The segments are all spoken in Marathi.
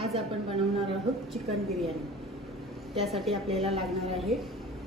आज आपण बनवणार आहोत चिकन बिर्याणी। त्यासाठी आपल्याला लागणार आहे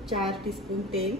4 टीस्पून तेल,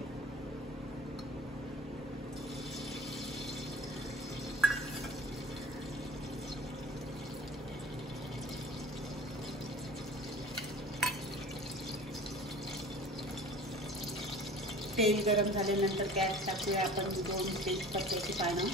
तेल गरम झाल्यानंतर त्यात टाकूया आपण 2 तेजपत्त्याची पानं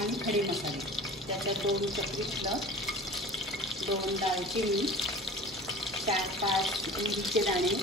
आणि खडे मसाले। त्याच्यात 2 चक्री फुलं, 2 दालचिनी, 4-5 मिरीचे दाणे,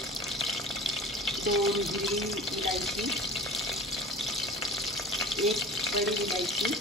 2 हिरवी इलायची, 1 बडी इलायची,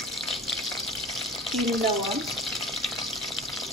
3 लवंग,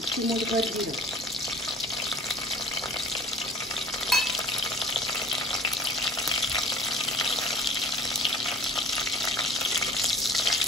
चिमूटभर जिरं।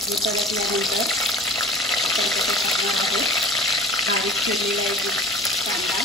हे परतल्यानंतर आपण त्याच्यात टाकणार आहोत बारीक चिरलेला एक कांदा,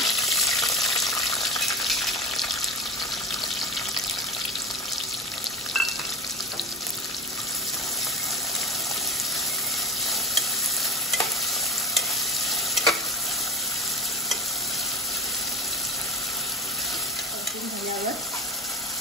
परतून झाल्यावर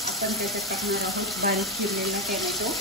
आपण त्याच्यात टाकणार आहोत बारीक चिरलेला टोमॅटो,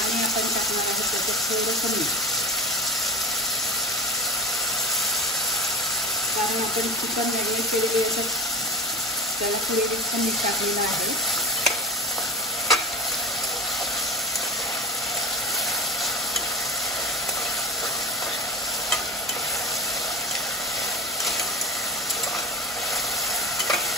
आणि आपण टाकणार आहोत त्याच्यात थोडंसं मीठ, कारण आपण चिकन मॅरिनेट केलेले असं त्याला पुरेसं मीठ टाकलेलं आहे।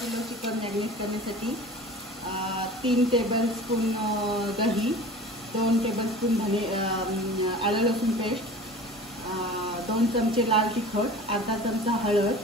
किलो चिकन मॅरिनेट करण्यासाठी 3 टेबलस्पून दही, 2 टेबलस्पून आलं लसूण पेस्ट, 2 चमचे लाल तिखट, अर्धा चमचा हळद,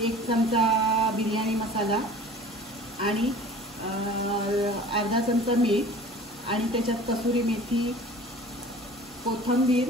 1 चमचा बिर्याणी मसाला आणि अर्धा चमचा मीठ, आणि त्याच्यात कसुरी मेथी, कोथिंबीर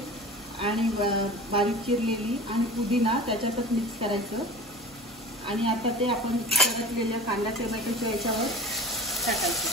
आणि बारीक चिरलेली आणि पुदिना त्याच्यातच मिक्स करायचं। आणि आता ते आपण परतलेल्या कांदा टोमॅटोच्या याच्यावर टाकायचं।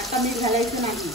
आता मीठ घालायचं नाही।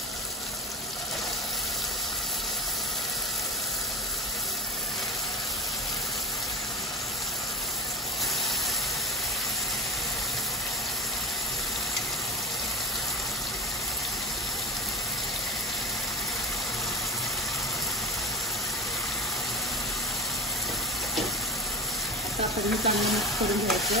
आपण चांगलं मिक्स करून घ्यायचं।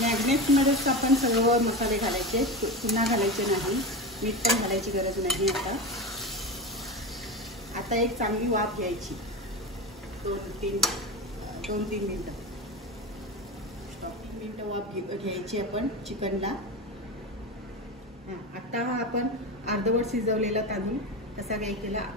मॅरिनेट्समध्येच आपण सर्व मसाले घालायचे, पुन्हा घालायचे नाही, मीठ पण घालायची गरज नाही। आता एक चांगली वाफ घ्यायची 2-3 मिनटं, 3 मिनटं वाफ घ्यायची आपण चिकनला। आता आपण अर्धवट शिजवलेला तांदूळ कसा घ्यायचा,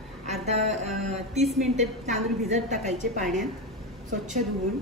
30 मिनिटे तांदूळ भिजत टाकायचे पाण्यात स्वच्छ धुवून,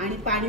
आणि पाणी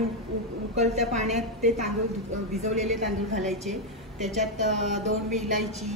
उकळत्या पाण्यात ते तांदूळ भिजवलेले तांदूळ घालायचे। त्याच्यात 2 इलायची,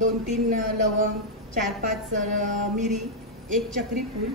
2-3 लवंग, 4-5 मिरी, 1 चक्री फूल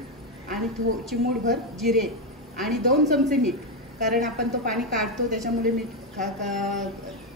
आणि चिमूटभर जिरे आणि 2 चमचे मीठ, कारण आपण तो पाणी काढतो त्याच्यामुळे मीठ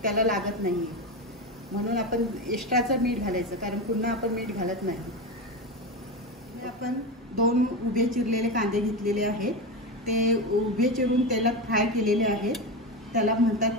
त्याला लागत नाही, म्हणून आपण एक्स्ट्राचं मीठ घालायचं, कारण पुन्हा आपण मीठ घालत नाही। आपण 2 उभे चिरलेले कांदे घेतलेले आहेत, ते उभे चिरून तेलात फ्राय केलेले आहेत, त्याला म्हणतात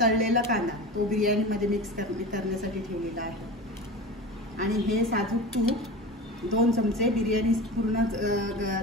तळलेला कांदा, तो बिर्याणीमध्ये मिक्स करण्यासाठी ठेवलेला आहे। आणि हे साजूक तूप 2 चमचे बिर्याणी पूर्ण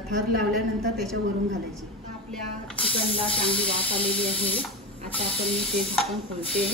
थर लावल्यानंतर त्याच्यावरून घालायची। आपल्या चिकनला चांगली वाफ आलेली आहे। आता आपण मी ते झाकण खोलते।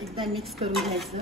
एकदा मिक्स करून घ्यायचं।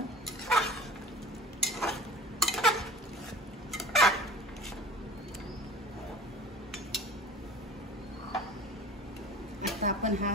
आता आपण हा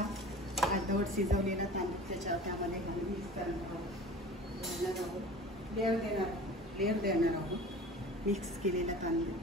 अर्धवट शिजवलेला तांदूळ त्यामध्ये घालून मिक्स करणार आहोत, लेअर देणार आहोत। मिक्स केलेला तांदूळ,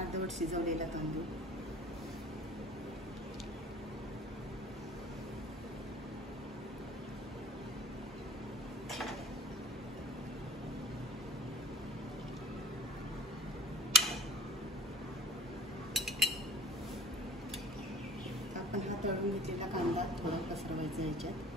अर्धवट शिजवलेला तांदूळ, आपण हा तळून घेतलेला कांदा थोडा पसरवायचा याच्यात।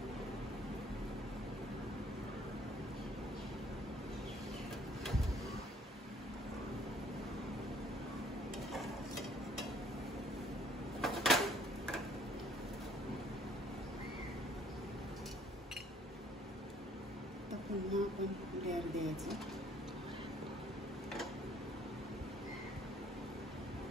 तर पुन्हा आपण लेअर द्यायचं।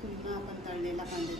पुन्हा आपण तळलेला कांदा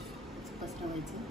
पसरवायचा।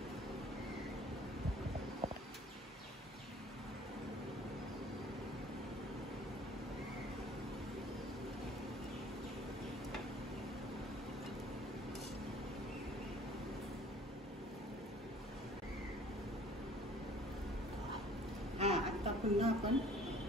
आता पुन्हा आपण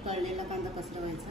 तळलेला कांदा पसरवायचा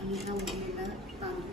आणि हा उरलेला तांदूळ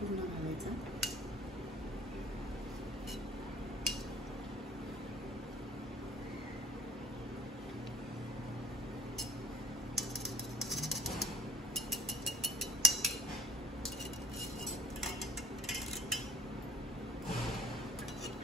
पूर्ण घालायचा।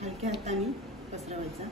हलक्या हाताने पसरवायचा।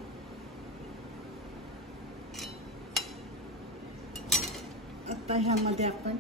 आता ह्यामध्ये आपण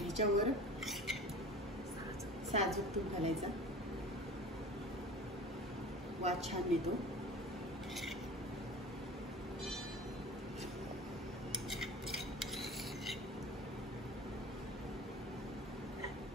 ह्याच्यावर साजूक तूप घालायचा, वास छान येतो।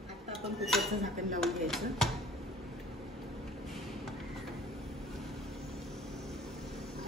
आता आपण कुकरचं झाकण लावून घ्यायचं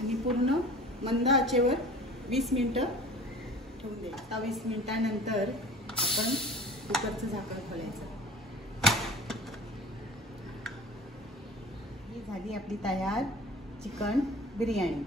आणि पूर्ण मंद आचेवर 20 मिनिटं ठेवून द्यायचं। आता 20 मिनिटानंतर आपण कुकरचं झाकण खोलायचं। ही झाली आपली तयार चिकन बिर्याणी।